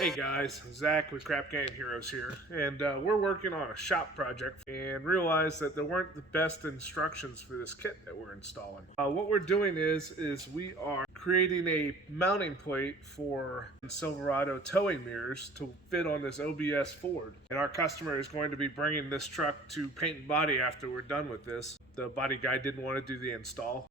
Hey guys, Zach with Crapcan Heroes here, and we're working on a shop project and realized that there weren't the best instructions for this kit that we're installing. What we're doing is we are creating a mounting plate for Silverado towing mirrors to fit on this OBS Ford, and our customer is going to be bringing this truck to paint and body after we're done with this. The body guy didn't want to do the install.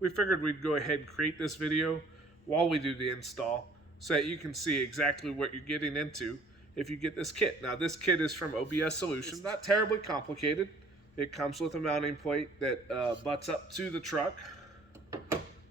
We figured we'd go ahead and create this video while we do the install, so that you can see exactly what you're getting into if you get this kit. Now, this kit is from OBS Solutions. It's not terribly complicated. It comes with a mounting plate that butts up to the truck,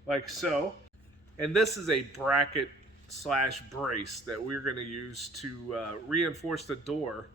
like so. And this is a bracket slash brace that we're going to use to reinforce the door,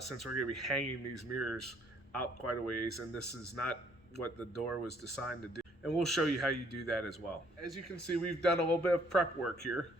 since we're going to be hanging these mirrors out quite a ways, and this is not what the door was designed to do. And we'll show you how you do that as well. As you can see, we've done a little bit of prep work here.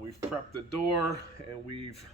We've prepped the door, and we've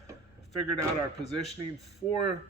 figured out our positioning for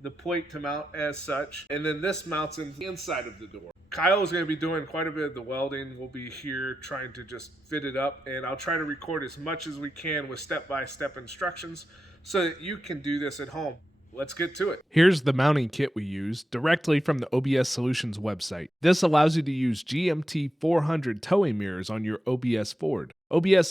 the plate to mount as such. And then this mounts in the inside of the door. Kyle is going to be doing quite a bit of the welding. We'll be here trying to just fit it up, and I'll try to record as much as we can with step-by-step instructions so that you can do this at home. Let's get to it. Here's the mounting kit we use directly from the OBS Solutions website. This allows you to use GMT-400 towing mirrors on your OBS Ford. OBS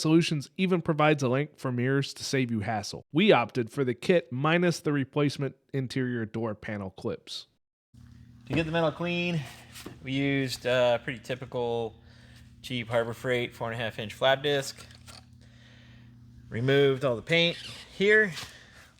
Solutions even provides a link for mirrors to save you hassle. We opted for the kit minus the replacement interior door panel clips. To get the metal clean, we used a pretty typical cheap Harbor Freight 4.5-inch flat disc. Removed all the paint here.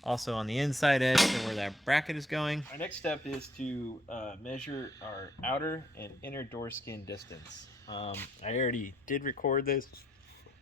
Also on the inside edge where that bracket is going. Our next step is to measure our outer and inner door skin distance. I already did record this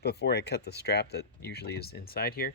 before I cut the strap that usually is inside here.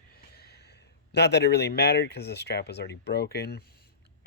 Not that it really mattered because the strap was already broken,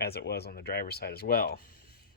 as it was on the driver's side as well.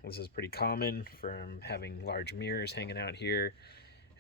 This is pretty common from having large mirrors hanging out here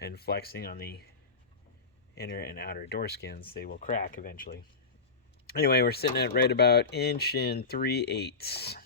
and flexing on the inner and outer door skins. They will crack eventually. Anyway, we're sitting at right about 1 3/8.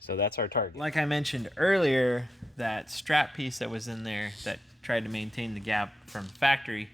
So that's our target. Like I mentioned earlier, that strap piece that was in there that tried to maintain the gap from the factory,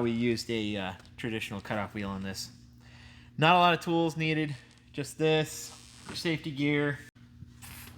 we used a traditional cutoff wheel on this. Not a lot of tools needed, just this, your safety gear,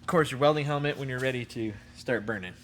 of course your welding helmet when you're ready to start burning.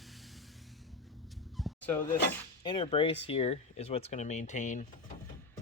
So this inner brace here is what's going to maintain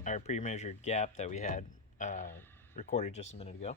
our pre-measured gap that we had recorded just a minute ago.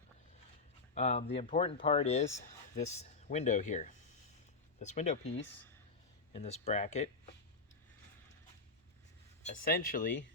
The important part is this window here. This window piece in this bracket essentially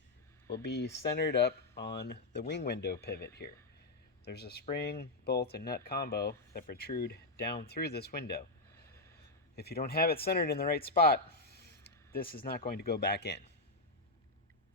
will be centered up on the wing window pivot here. There's a spring, bolt, and nut combo that protrude down through this window. If you don't have it centered in the right spot, this is not going to go back in.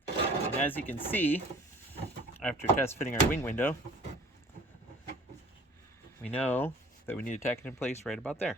And as you can see, after test fitting our wing window, we know that we need to tack it in place right about there.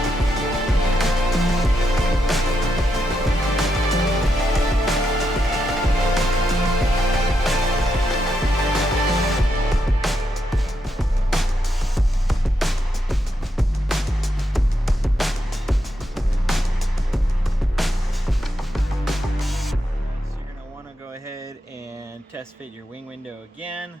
Test fit your wing window again,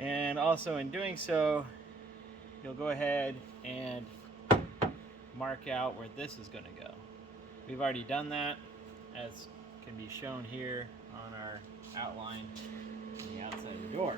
and also in doing so you'll go ahead and mark out where this is going to go. We've already done that, as can be shown here on our outline on the outside of the door.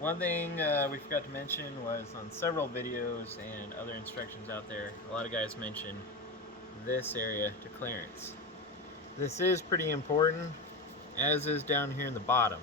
One thing we forgot to mention was on several videos and other instructions out there, a lot of guys mention this area to clearance. This is pretty important, as is down here in the bottom.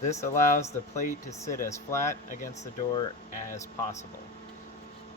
This allows the plate to sit as flat against the door as possible.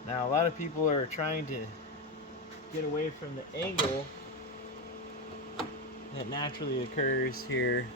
Now a lot of people are trying to get away from the angle that naturally occurs here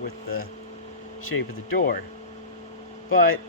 with the shape of the door. But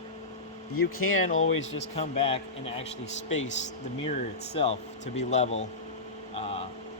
you can always just come back and actually space the mirror itself to be level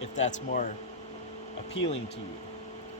if that's more appealing to you.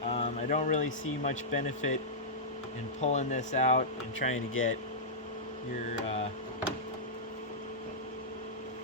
I don't really see much benefit in pulling this out and trying to get your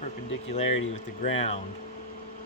perpendicularity with the ground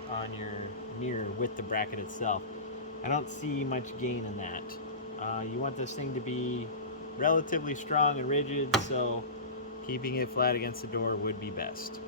on your mirror with the bracket itself. I don't see much gain in that. You want this thing to be relatively strong and rigid, so keeping it flat against the door would be best.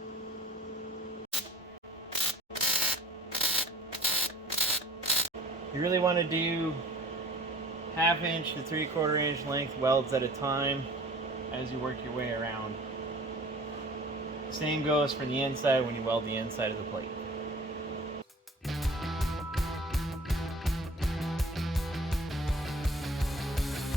You really want to do 1/2 inch to 3/4 inch length welds at a time as you work your way around. Same goes for the inside when you weld the inside of the plate.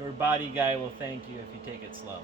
Your body guy will thank you if you take it slow.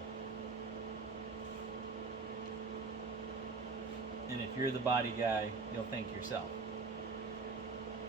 And if you're the body guy, you'll thank yourself.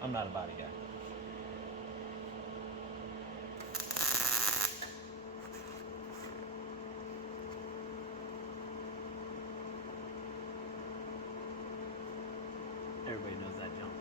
I'm not a body guy. Everybody knows that jump.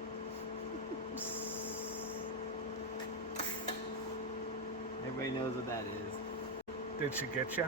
Everybody knows what that is. Did she get you?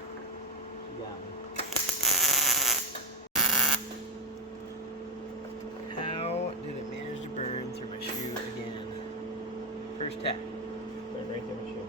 She got me. How did it manage to burn through my shoe again? First tap. Right through my shoe.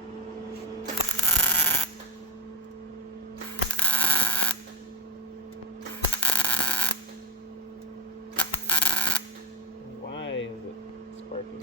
Why is it sparking?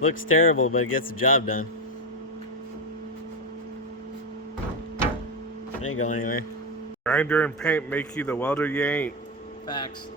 Looks terrible, but it gets the job done. It ain't going anywhere. Grinder and paint make you the welder you ain't. Facts.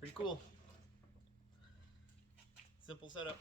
Pretty cool. Simple setup.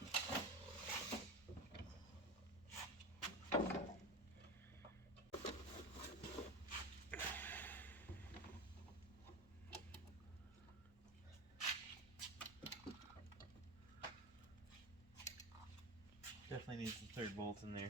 Definitely needs the third bolt in there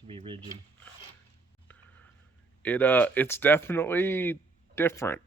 to be rigid. It's definitely different.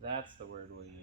That's the word we'll use.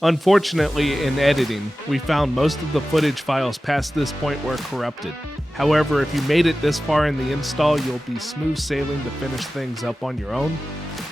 Unfortunately, in editing, we found most of the footage files past this point were corrupted. However, if you made it this far in the install, you'll be smooth sailing to finish things up on your own.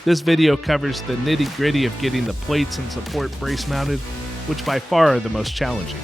This video covers the nitty-gritty of getting the plates and support brace mounted, which by far are the most challenging.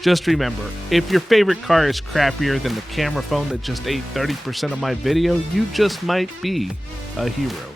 Just remember, if your favorite car is crappier than the camera phone that just ate 30% of my video, you just might be a hero.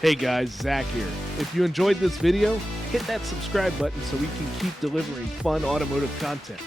Hey guys, Zach here. If you enjoyed this video, hit that subscribe button so we can keep delivering fun automotive content.